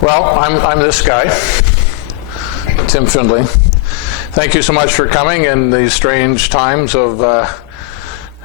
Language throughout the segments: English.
Well, I'm this guy, Tim Findlay. Thank you so much for coming in these strange times of the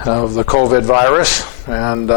COVID virus, and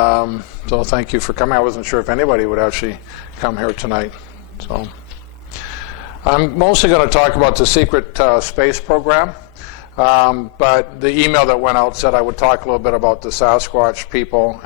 so thank you for coming. I wasn't sure if anybody would actually come here tonight. So I'm mostly going to talk about the secret space program, but the email that went out said I would talk a little bit about the Sasquatch people.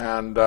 And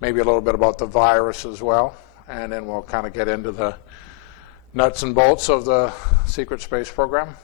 maybe a little bit about the virus as well, and then we'll kind of get into the nuts and bolts of the secret space program.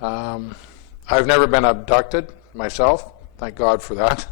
I've never been abducted myself, thank God for that,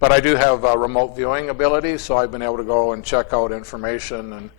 but I do have remote viewing ability, so I've been able to go and check out information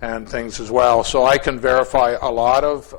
and things as well. So I can verify a lot of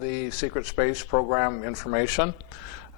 the secret space program information,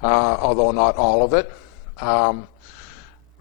although not all of it.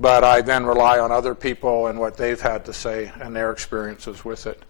But I then rely on other people and what they've had to say and their experiences with it.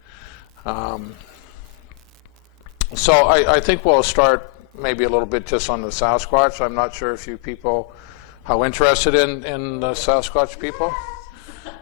So I think we'll start maybe a little bit just on the Sasquatch. I'm not sure if you people how interested in the Sasquatch people.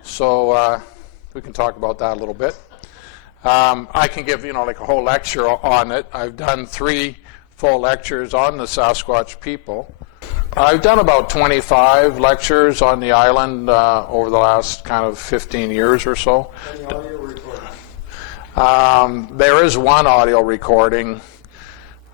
So we can talk about that a little bit. I can give like a whole lecture on it. I've done 3 full lectures on the Sasquatch people. I've done about 25 lectures on the island over the last kind of 15 years or so. Any audio recording? There is one audio recording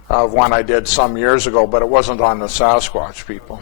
of one I did some years ago, but it wasn't on the Sasquatch people.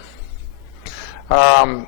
I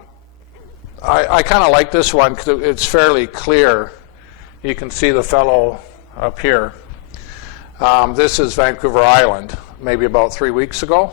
kind of like this one because it's fairly clear. You can see the fellow up here. This is Vancouver Island, maybe about 3 weeks ago.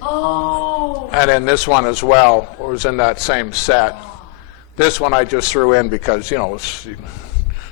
Oh. And then this one as well was in that same set. This one I just threw in because, it's a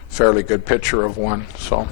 fairly good picture of one. So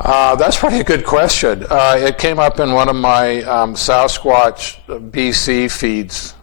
that's probably a good question. It came up in one of my Sasquatch BC feeds.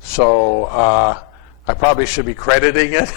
So I probably should be crediting it.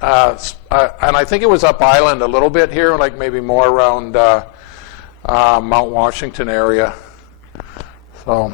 And I think it was up island a little bit here, like maybe more around Mount Washington area. So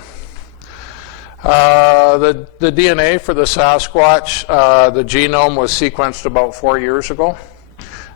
the DNA for the Sasquatch, the genome was sequenced about 4 years ago.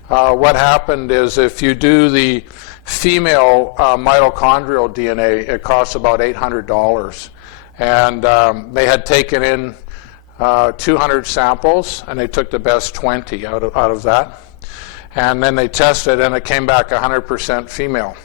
What happened is if you do the female mitochondrial DNA, it costs about $800. And they had taken in 200 samples, and they took the best 20 out of that. And then they tested, and it came back 100% female.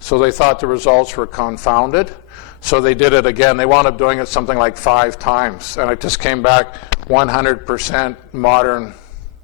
So they thought the results were confounded. So they did it again. They wound up doing it something like 5 times. And it just came back 100% modern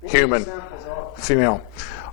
human female.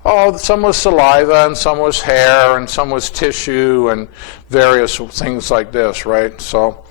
Oh, some was saliva, and some was hair, and some was tissue, and various things like this, right? So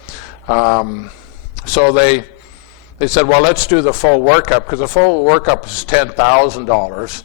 they said, well, let's do the full workup, because the full workup is $10,000.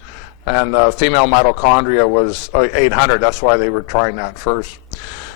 And female mitochondria was $800. That's why they were trying that first.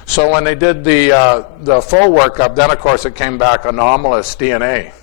So when they did the full workup, then of course it came back anomalous DNA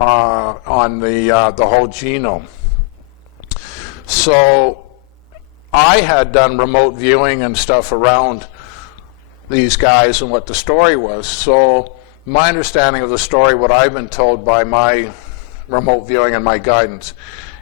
on the whole genome. So I had done remote viewing and stuff around these guys and what the story was. So my understanding of the story, what I've been told by my remote viewing and my guidance,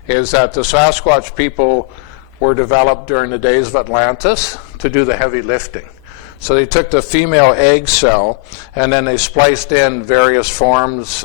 is that the Sasquatch people were developed during the days of Atlantis to do the heavy lifting. So they took the female egg cell and then they spliced in various forms,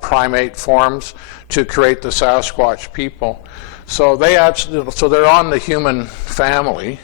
primate forms, to create the Sasquatch people. So they're on the human family.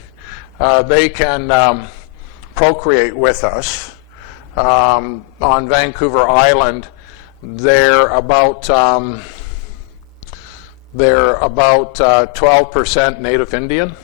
They can procreate with us. On Vancouver Island, they're about 12% Native Indian,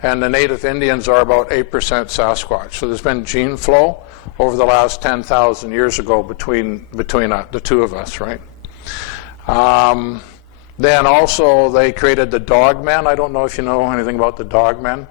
and the Native Indians are about 8% Sasquatch. So there's been gene flow over the last 10,000 years ago between the two of us, right? Then also they created the dogmen. I don't know if you know anything about the dogmen.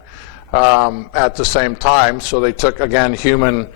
At the same time, so they took, again, human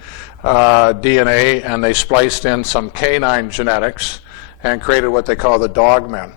DNA, and they spliced in some canine genetics and created what they call the dogmen.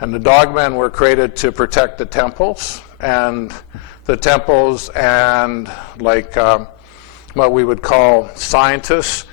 And the dogmen were created to protect the temples and like what we would call scientists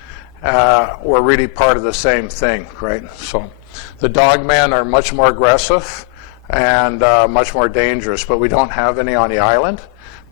were really part of the same thing, right? So the dogmen are much more aggressive and much more dangerous, but we don't have any on the island.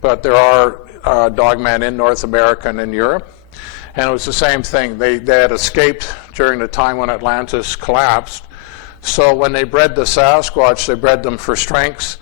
But there are dogmen in North America and in Europe. And it was the same thing. They had escaped during the time when Atlantis collapsed. So when they bred the Sasquatch, they bred them for strength,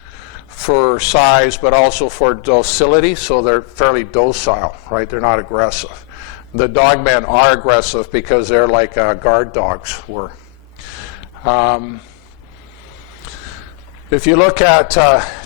for size, but also for docility. So they're fairly docile, right? They're not aggressive. The dogmen are aggressive because they're like guard dogs were. If you look at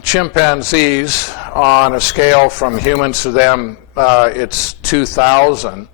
chimpanzees on a scale from humans to them, it's 2,000.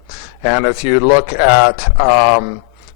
And if you look at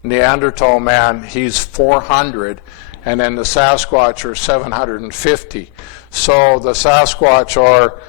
Neanderthal man, he's 400. And then the Sasquatch are 750. So the Sasquatch are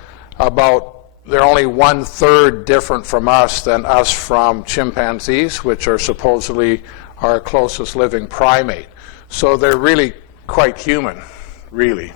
they're only 1/3 different from us than us from chimpanzees, which are supposedly our closest living primate. So they're really quite human, really.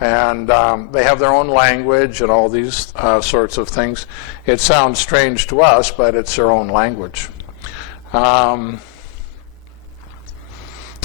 And they have their own language and all these sorts of things. It sounds strange to us, but it's their own language.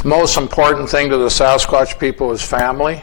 Most important thing to the Sasquatch people is family.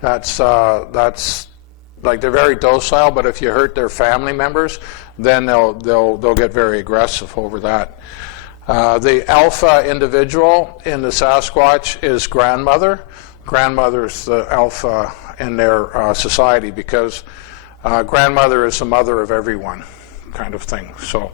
That's like they're very docile, but if you hurt their family members, then they'll get very aggressive over that. The alpha individual in the Sasquatch is grandmother. Grandmother's the alpha in their society because grandmother is the mother of everyone, kind of thing. So,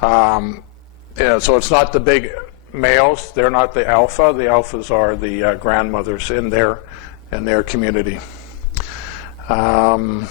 so it's not the big males; they're not the alpha. The alphas are the grandmothers in their community. That's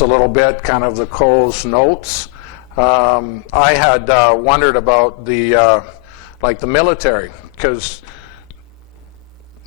a little bit kind of the Cole's notes. I had wondered about the military, because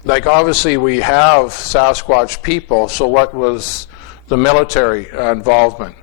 obviously we have Sasquatch people, so what was the military involvement?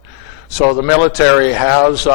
So the military has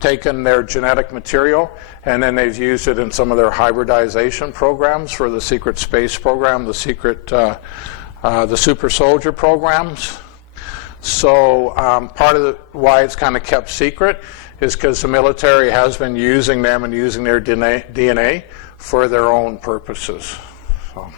taken their genetic material and then they've used it in some of their hybridization programs for the secret space program, the super soldier programs. So part of why it's kind of kept secret is because the military has been using them and using their DNA for their own purposes. So,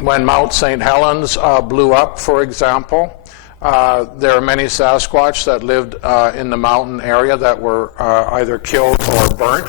when Mount St. Helens blew up, for example, there are many Sasquatch that lived in the mountain area that were either killed or burnt.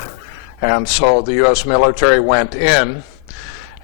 And so the U.S. military went in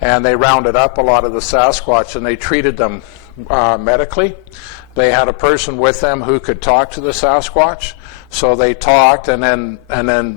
and they rounded up a lot of the Sasquatch and they treated them medically. They had a person with them who could talk to the Sasquatch. So they talked, and then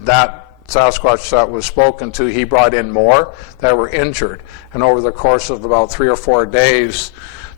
that Sasquatch that was spoken to, he brought in more that were injured. And over the course of about 3 or 4 days,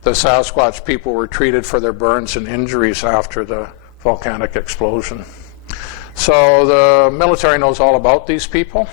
the Sasquatch people were treated for their burns and injuries after the volcanic explosion. So the military knows all about these people.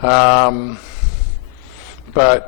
But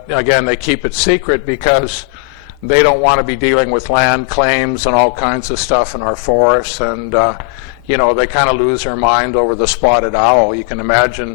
again, they keep it secret because they don't want to be dealing with land claims and all kinds of stuff in our forests. And, they kind of lose their mind over the spotted owl. You can imagine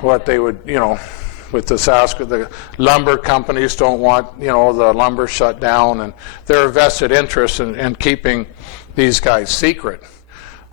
what they would, with the Sasquatch. The lumber companies don't want, the lumber shut down. And they're a vested interest in keeping these guys secret.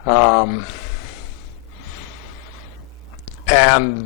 And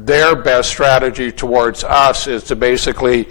their best strategy towards us is to basically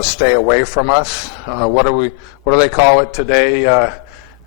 stay away from us. What do they call it today?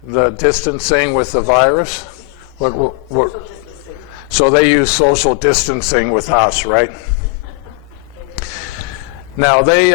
The distancing with the virus. So they use social distancing with us, right? Now they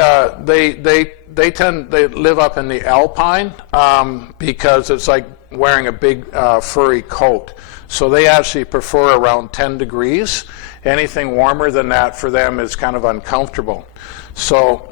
live up in the alpine because it's like wearing a big furry coat. So they actually prefer around 10 degrees. Anything warmer than that for them is kind of uncomfortable. So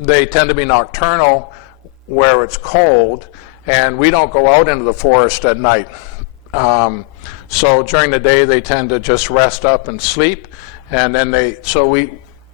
they tend to be nocturnal where it's cold, and we don't go out into the forest at night. So during the day they tend to just rest up and sleep, and then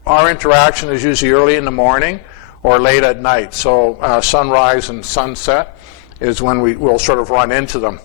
our interaction is usually early in the morning or late at night. So sunrise and sunset is when we'll sort of run into them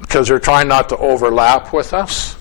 because they're trying not to overlap with us.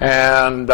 And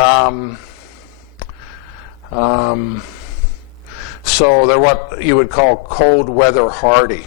so they're what you would call cold weather hardy.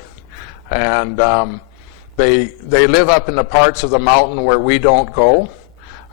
And They live up in the parts of the mountain where we don't go,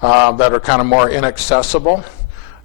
that are kind of more inaccessible,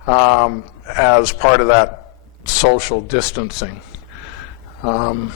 as part of that social distancing. When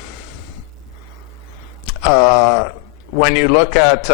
you look at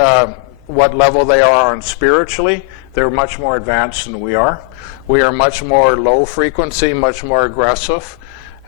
what level they are on spiritually, they're much more advanced than we are. We are much more low frequency, much more aggressive,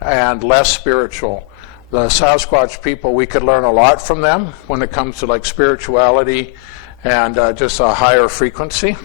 and less spiritual. The Sasquatch people, we could learn a lot from them when it comes to like spirituality and just a higher frequency.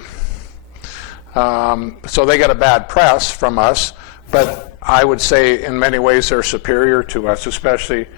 So they get a bad press from us, but I would say in many ways they're superior to us, especially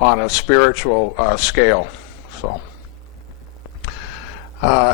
on a spiritual scale. So,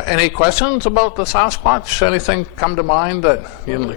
any questions about the Sasquatch? Anything come to mind that you?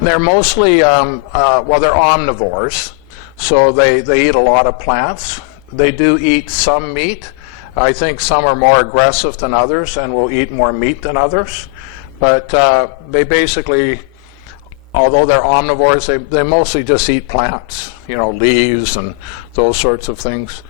They're mostly well, they're omnivores, so they eat a lot of plants. They do eat some meat. I think some are more aggressive than others and will eat more meat than others. But they basically, although they're omnivores, they mostly just eat plants, leaves and those sorts of things.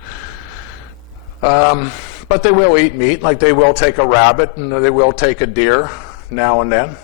But they will eat meat, like they will take a rabbit and they will take a deer now and then,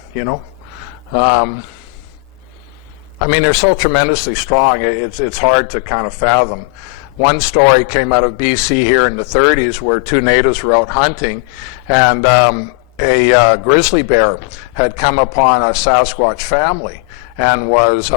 I mean, they're so tremendously strong, it's hard to kind of fathom. One story came out of BC here in the 30s where two natives were out hunting, and a grizzly bear had come upon a Sasquatch family and was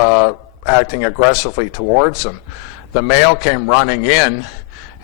acting aggressively towards them. The male came running in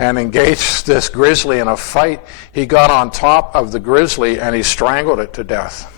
and engaged this grizzly in a fight. He got on top of the grizzly and he strangled it to death.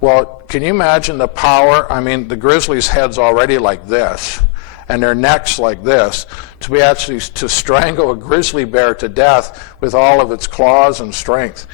Well, can you imagine the power? I mean, the grizzly's head's already like this, and their neck's like this. To be actually to strangle a grizzly bear to death with all of its claws and strength.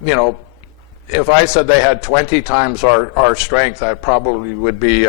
If I said they had 20 times our strength, I probably would be,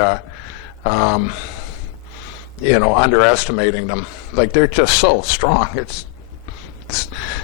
underestimating them. Like, they're just so strong. It's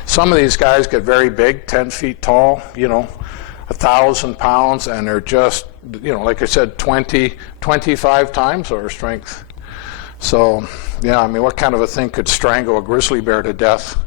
some of these guys get very big, 10 feet tall, 1,000 pounds, and they're just, like I said, 25 times our strength. So, yeah, I mean, what kind of a thing could strangle a grizzly bear to death?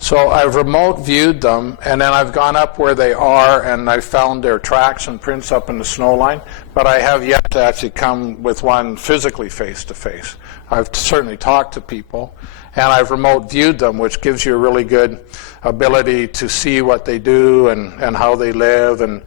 So I've remote viewed them, and then I've gone up where they are, and I've found their tracks and prints up in the snow line, but I have yet to actually come with one physically face-to-face. I've certainly talked to people, and I've remote viewed them, which gives you a really good ability to see what they do and how they live and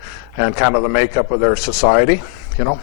kind of the makeup of their society, So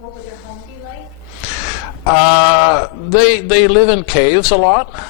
what would their home be like? They live in caves a lot,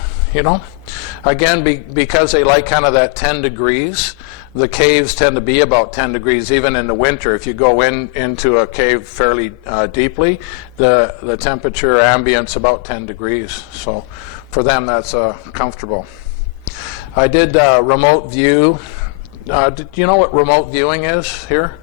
Again, because they like kind of that 10 degrees, the caves tend to be about 10 degrees even in the winter. If you go into a cave fairly deeply, the temperature ambient's about 10 degrees. So for them, that's comfortable. I did remote view. Do you know what remote viewing is here?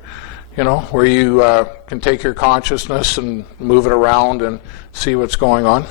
Where you can take your consciousness and move it around and see what's going on.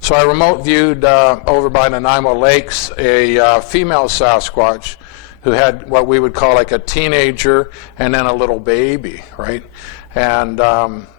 So I remote viewed over by Nanaimo Lakes a female Sasquatch who had what we would call like a teenager and then a little baby, right? And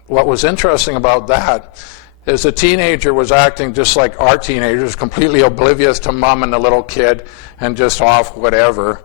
what was interesting about that is the teenager was acting just like our teenagers, completely oblivious to mom and the little kid and just off whatever.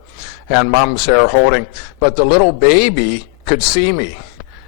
And mom's there holding. But the little baby could see me.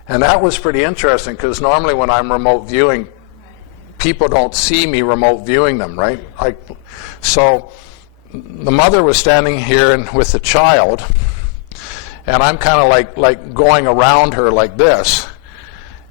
And that was pretty interesting because normally when I'm remote viewing, people don't see me remote viewing them, right? So the mother was standing here with the child, and I'm kind of like going around her like this,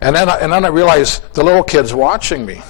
and then I realized the little kid's watching me,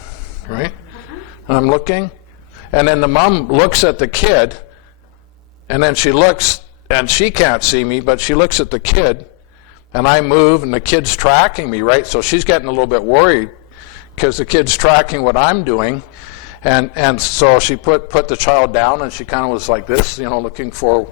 right? And I'm looking, and then the mom looks at the kid, and then she looks, and she can't see me, but she looks at the kid, and I move, and the kid's tracking me, right? So she's getting a little bit worried because the kid's tracking what I'm doing, and so she put the child down, and she kind of was like this, looking for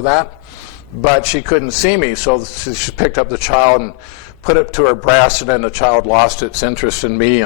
that, but she couldn't see me, so she picked up the child and put it to her breast, and then the child lost its interest in me.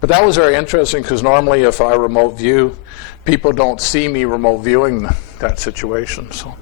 But that was very interesting because normally if I remote view, people don't see me remote viewing that situation. So,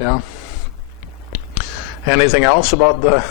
yeah. Anything else about the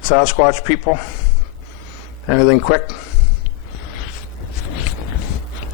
Sasquatch people? Anything quick?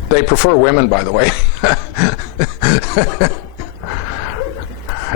They prefer women, by the way.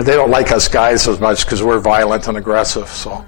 They don't like us guys as much because we're violent and aggressive. So,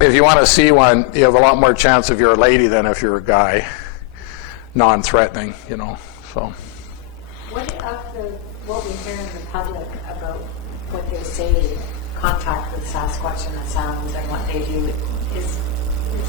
if you want to see one, you have a lot more chance if you're a lady than if you're a guy. Non-threatening, you know. So. What we hear in the public about what they say, contact with Sasquatch and the sounds and what they do, is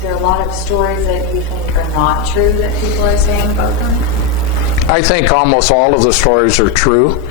there a lot of stories that you think are not true that people are saying about them? I think almost all of the stories are true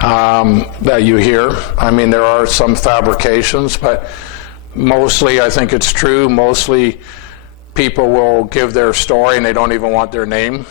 that you hear. I mean, there are some fabrications, but mostly I think it's true. Mostly people will give their story and they don't even want their name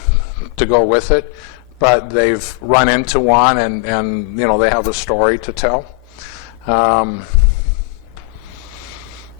to go with it, but they've run into one and you know, they have a story to tell.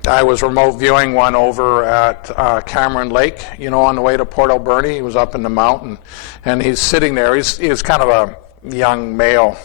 I was remote viewing one over at Cameron Lake, you know, on the way to Port Alberni. He was up in the mountain, and he's sitting there. He's kind of a young male,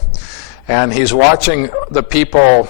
and he's watching the people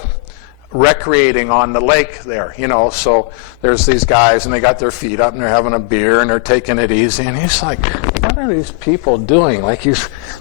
recreating on the lake there, you know. So there's these guys, and they got their feet up, and they're having a beer, and they're taking it easy. And he's like, what are these people doing? Like,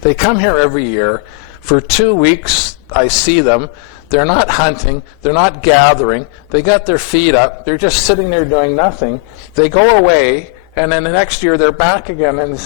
they come here every year. For 2 weeks, I see them. They're not hunting. They're not gathering. They got their feet up. They're just sitting there doing nothing. They go away, and then the next year they're back again.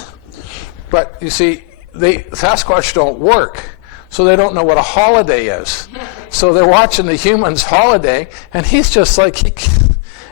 But you see, Sasquatch don't work, so they don't know what a holiday is. So they're watching the humans holiday, and he's just like,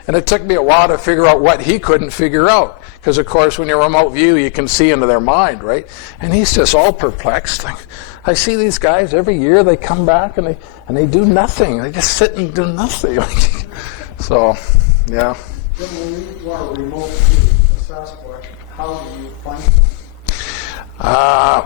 and it took me a while to figure out what he couldn't figure out. Because, of course, when you're remote view, you can see into their mind, right? And he's just all perplexed. Like, I see these guys every year. They come back and they do nothing. They just sit and do nothing. So, yeah. When you want to remote view a Sasquatch, how do you find them?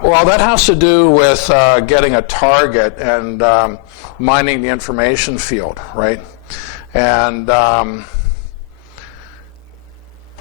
Well, that has to do with getting a target and mining the information field, right? And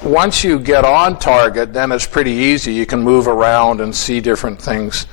once you get on target, then it's pretty easy. You can move around and see different things.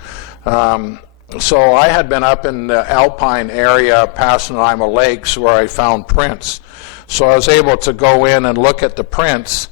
So I had been up in the alpine area past Nanaimo Lakes where I found prints. So I was able to go in and look at the prints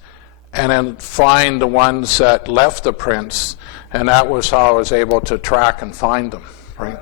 and then find the ones that left the prints, and that was how I was able to track and find them, right?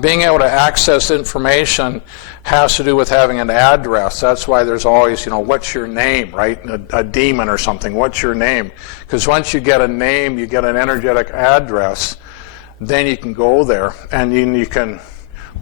Being able to access information has to do with having an address. That's why there's always, you know, what's your name, right? A demon or something, what's your name? Because once you get a name, you get an energetic address, then you can go there and you can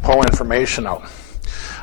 pull information out.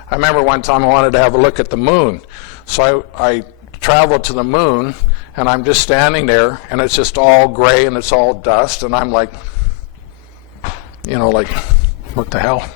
I remember one time I wanted to have a look at the moon. So I traveled to the moon, and I'm just standing there, and it's just all gray and it's all dust, and I'm like, you know, like, what the hell?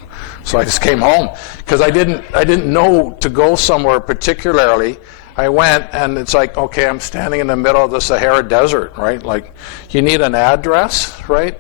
So I just came home because I didn't know to go somewhere particularly. I went, and it's like, okay, I'm standing in the middle of the Sahara Desert, right? Like, you need an address, right,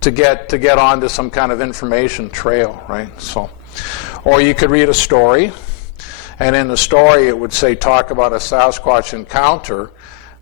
to get onto some kind of information trail, right? So, or you could read a story, and in the story it would say talk about a Sasquatch encounter,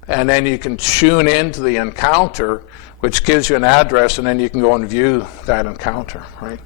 and then you can tune into the encounter, which gives you an address, and then you can go and view that encounter, right?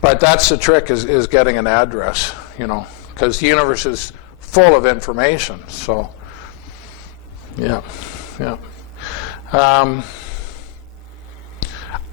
But that's the trick, is getting an address, you know, because the universe is full of information. So, yeah.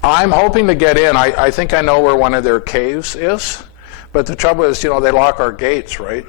I'm hoping to get in. I think I know where one of their caves is, but the trouble is, you know, they lock our gates, right?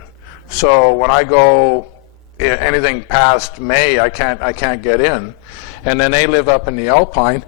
So when I go anything past May, I can't get in. And then they live up in the Alpine,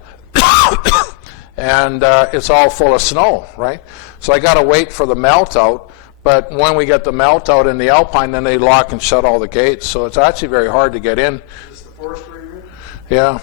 and it's all full of snow, right? So I got to wait for the melt out. But when we get the melt out in the Alpine, then they lock and shut all the gates. So it's actually very hard to get in. Is the forestry route? Yeah,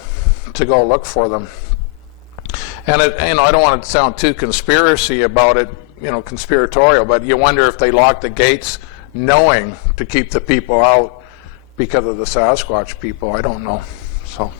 to go look for them. And you know, I don't want to sound too conspiracy about it, you know, conspiratorial. But you wonder if they lock the gates knowing to keep the people out because of the Sasquatch people. I don't know. So.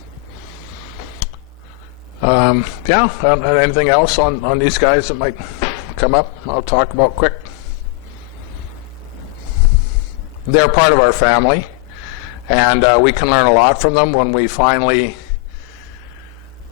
Anything else on these guys that might come up? I'll talk about quick. They're part of our family, and we can learn a lot from them when we finally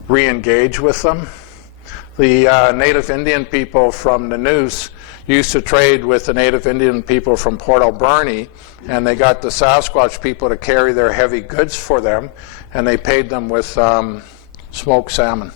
re-engage with them. The native Indian people from the Neuse used to trade with the native Indian people from Port Alberni, and they got the Sasquatch people to carry their heavy goods for them, and they paid them with smoked salmon.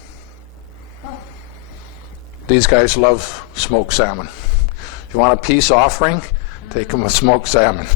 These guys love smoked salmon. If you want a peace offering, take them with smoked salmon.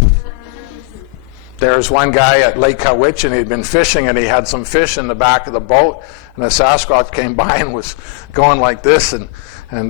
There's one guy at Lake Cowichan, he'd been fishing, and he had some fish in the back of the boat, and a Sasquatch came by and was going like this and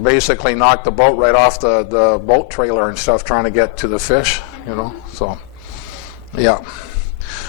basically knocked the boat right off the boat trailer and stuff, trying to get to the fish, so yeah.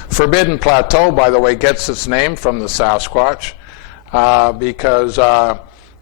Forbidden Plateau, by the way, gets its name from the Sasquatch because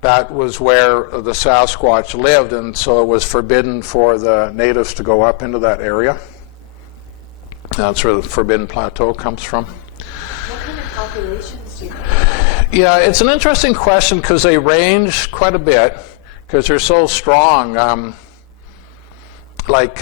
that was where the Sasquatch lived, and so it was forbidden for the natives to go up into that area. That's where the Forbidden Plateau comes from. What kind of populations do you think? Yeah, it's an interesting question because they range quite a bit because they're so strong. Let's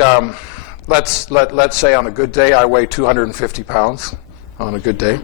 say on a good day I weigh 250 pounds on a good day.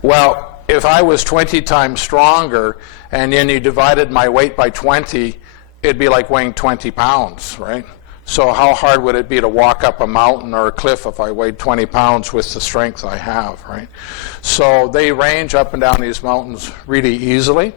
Well, if I was 20 times stronger and then you divided my weight by 20, it'd be like weighing 20 pounds, right? So how hard would it be to walk up a mountain or a cliff if I weighed 20 pounds with the strength I have, right? So they range up and down these mountains really easily.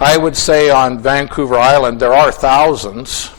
I would say on Vancouver Island there are thousands.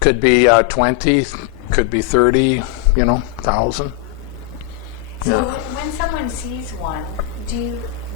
Could be 20, could be 30, 1,000. So Yeah. when someone sees one,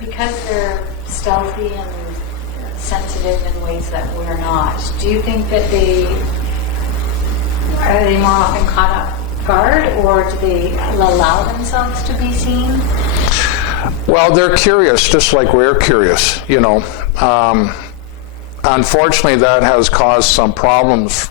because they're stealthy and sensitive in ways that we're not, do you think that are they more often caught off guard, or do they allow themselves to be seen? Well, they're curious, just like we're curious, Unfortunately, that has caused some problems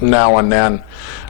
now and then.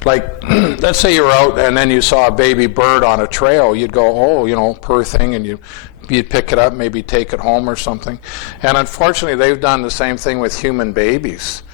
Like, let's say you're out and then you saw a baby bird on a trail, you'd go, oh, poor thing, and you'd pick it up, maybe take it home or something. And unfortunately, they've done the same thing with human babies.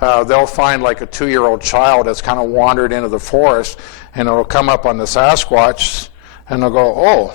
They'll find like a 2-year-old child that's kind of wandered into the forest, and it'll come up on the Sasquatch, and they'll go, oh,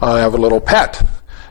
I have a little pet.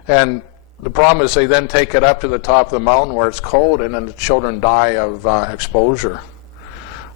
And the problem is they then take it up to the top of the mountain where it's cold, and then the children die of exposure.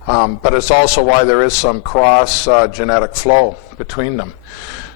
But it's also why there is some cross genetic flow between them.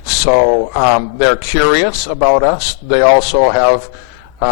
So they're curious about us. They also have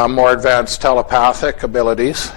more advanced telepathic abilities.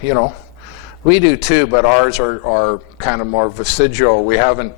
We do too, but ours are kind of more vestigial. We haven't,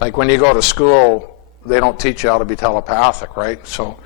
like when you go to school, they don't teach you how to be telepathic, right? So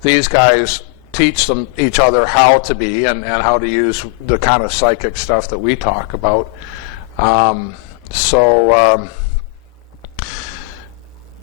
these guys teach them each other how to be and how to use the kind of psychic stuff that we talk about.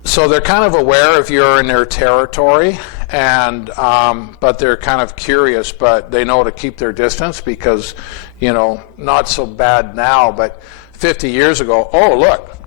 So they're kind of aware if you're in their territory, and but they're kind of curious, but they know to keep their distance because, not so bad now, but 50 years ago, oh look,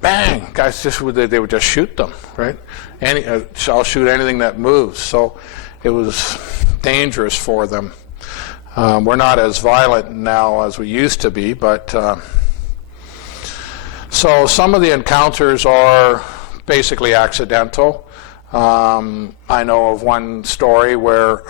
bang, guys they would just shoot them, right? I'll shoot anything that moves. So it was dangerous for them. We're not as violent now as we used to be, but so some of the encounters are basically accidental. I know of one story where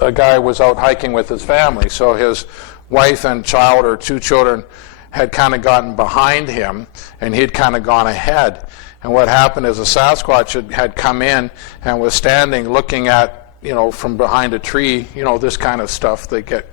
a guy was out hiking with his family, so his wife and child or 2 children had kind of gotten behind him, and he'd kind of gone ahead. And what happened is a Sasquatch had come in and was standing looking at, from behind a tree, this kind of stuff. They get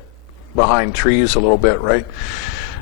behind trees a little bit, right?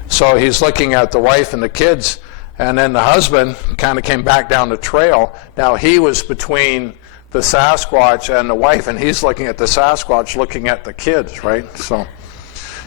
So he's looking at the wife and the kids, and then the husband kind of came back down the trail. Now he was between the Sasquatch and the wife, and he's looking at the Sasquatch looking at the kids, right? So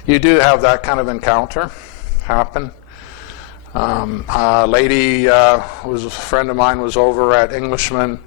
you do have that kind of encounter happen. A lady, was a friend of mine, was over at Englishman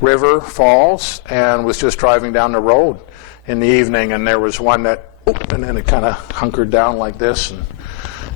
River Falls and was just driving down the road in the evening, and there was one that, and then it kind of hunkered down like this,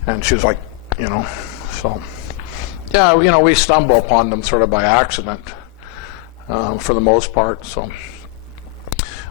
and she was like, so yeah, we stumble upon them sort of by accident for the most part. So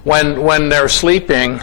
when they're sleeping,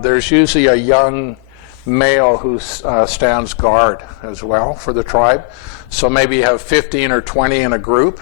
there's usually a young male who stands guard as well for the tribe. So maybe you have 15 or 20 in a group,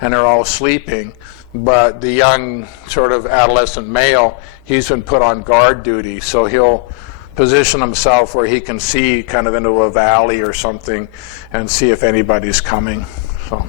and they're all sleeping. but the young sort of adolescent male, he's been put on guard duty, so he'll position himself where he can see kind of into a valley or something and see if anybody's coming. So,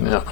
yeah.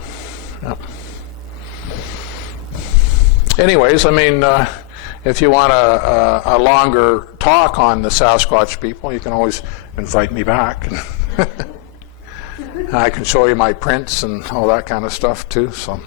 Anyways, I mean, if you want a longer talk on the Sasquatch people, you can always invite me back. I can show you my prints and all that kind of stuff too. So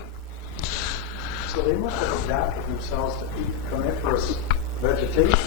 they must have adapted themselves to eat coniferous vegetation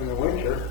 in the winter,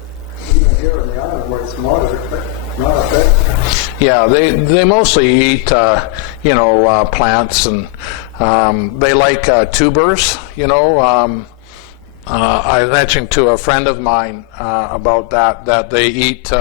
even here on the island where it's moderate, but not affected. Yeah, they mostly eat plants, and they like tubers. I mentioned to a friend of mine about that they eat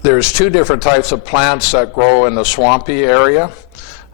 there's two different types of plants that grow in the swampy area.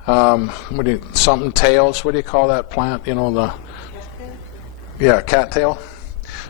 Something tails, what do you call that plant? Cattail.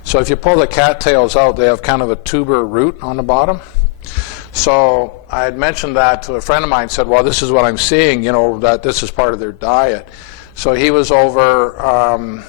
So if you pull the cattails out, they have kind of a tuber root on the bottom. So I had mentioned that to a friend of mine, said, well, this is what I'm seeing, that this is part of their diet. So he was over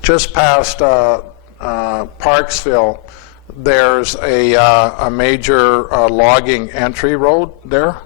just past Parksville. There's a major logging entry road there,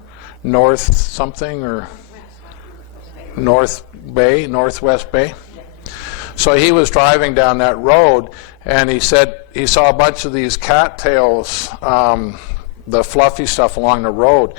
northwest Bay. So he was driving down that road, and he said he saw a bunch of these cattails, the fluffy stuff along the road.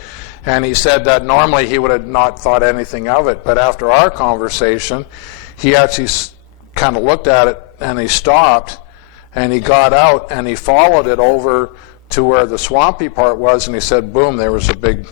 And he said that normally he would have not thought anything of it, but after our conversation, he actually kind of looked at it, and he stopped, and he got out, and he followed it over to where the swampy part was, and he said, boom, there was a big,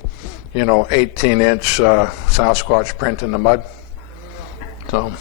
18-inch Sasquatch print in the mud. So,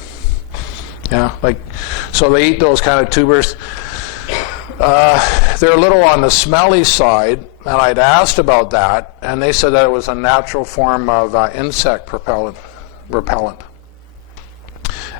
yeah, so they eat those kind of tubers. They're a little on the smelly side, and I'd asked about that, and they said that it was a natural form of insect repellent.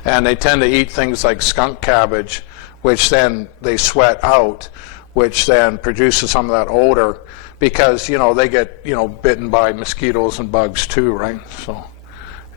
And they tend to eat things like skunk cabbage, which then they sweat out, which then produces some of that odor, because they get bitten by mosquitoes and bugs too, right? So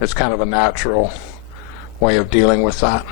it's kind of a natural way of dealing with that.